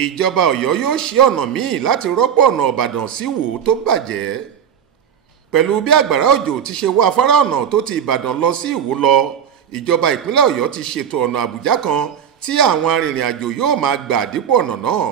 ìjọba Ọ̀yọ́ yóò ṣí ọ̀nà míì láti rọ́pò ọ̀nà Ìbàdàn sí Ìwó tó bàjẹ́. Pẹ̀lú bí àgbàrá òjò ti ṣe wọ́ afárá ọ̀nà tó ti Ìbàdàn lọ sí Ìwó lọ, ìjọba ìpínlẹ̀ Ọ̀yọ́ ti ṣètò ọ̀nà àbújá kan tí àwọn arìnrìn-àjò yóò máa gbà dípò ọ̀nà náà.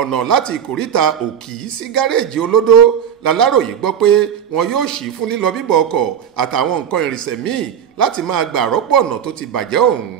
Ọ̀nà láti ìkóríta Òkì sí gáréèjì Olódó l'Aláròyé gbọ́ pé wọn yóò ṣí fún lílọ bíbọ̀ ọkọ̀ àtàwọn nǹkan ìrìnsẹ̀ míì láti máa gbà rọ́pò ọ̀nà tó ti bàjẹ́ ọ̀hún.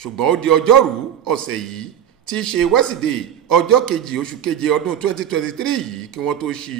Ṣùgbọ́n ó di ọjọ́rú ọ̀sẹ̀ yìí tí í ṣe wẹ́sídẹ̀ẹ́ ọjọ́ kejì oṣù keje ọdún 2023 yìí kí wọ́n tó ṣí.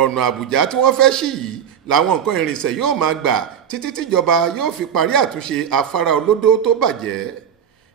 Ọ̀nà àbújá tí wọ́n fẹ́ ṣí yìí làwọn nǹkan ìrìnsẹ̀ yóò máa gbà títí tíjọba yóò fi parí àtúnṣe afárá Olódó tó bàjẹ́.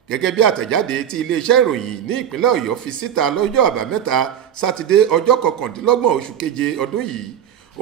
Gẹ́gẹ́ bí àtẹ̀jáde tí iléeṣẹ́ ìròyìn ní ìpínlẹ̀ Ọ̀yọ́ fi síta lọ́jọ́ àbámẹ́ta sátidé ọjọ́ 29 oṣù keje ọdún yìí,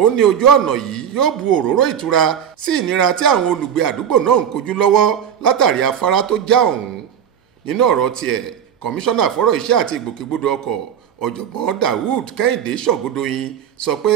ó ní ojú ọ̀nà yìí yóò bu òróró ìtura sí ìnira tí àwọn olùgbé àdúgbò náà ń kojú lọ́wọ́ látàrí afárá tó já ọ̀hún. Nínú ọ̀rọ̀ tiẹ̀, kọmíṣánná fọ́rọ̀ iṣẹ́ àti ìgbòkègbodò ọkọ̀ ọ̀jọ̀gbọ́n Dawood Kẹ́hìndé Ṣọ̀gódóyin sọ pé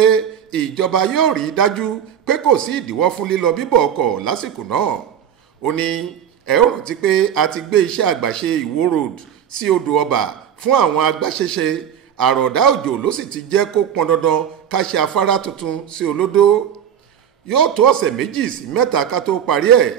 ìjọba yóò rí dájú pé kò sí ìdíwọ́ fún lílọ bíbọ̀ ọkọ̀ lásìkò náà. Ó ní ẹ ó rántí pé a ti gbé iṣẹ́ àgbàṣe Ìwó road sí odò ọba fún àwọn agbaṣẹ́ṣe. Àròdá òjò ló sì ti jẹ́ kó pọn dandan ká ṣe afárá tuntun sí Olódó. Yóò tó ọ̀sẹ̀ 2 sí 3 ká tó parí ẹ̀,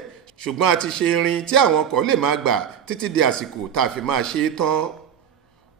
ṣùgbọ́n a ti ṣe irin tí àwọn ọkọ̀ lè máa gbà títí di àsìkò tá a fi máa ṣe é tán.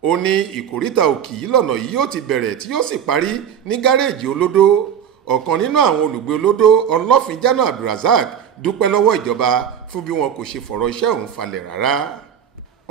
Ó ní ìkóríta Òkì lọ́nà yìí yóò ti bẹ̀rẹ̀ tí yóò sì parí ní gáréèjì Olódó. Ọ̀kan nínú àwọn olùgbé Olódó, Ọlọ́fin-Jánà Abdulrasaq, dúpẹ́ lọ́wọ́ ìjọba fún bí wọn kò ṣe fọ̀rọ̀ iṣẹ́ òun falẹ̀ rárá.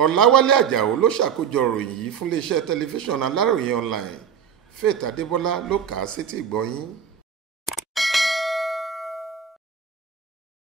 Ọláwálé Àjàó ló ṣàkójọ ìròyìn yìí fún iléeṣẹ́ tẹlifíṣàn Aláròyé online. Faith Adébọ́lá ló kà á sétí ìgbọ́ yín.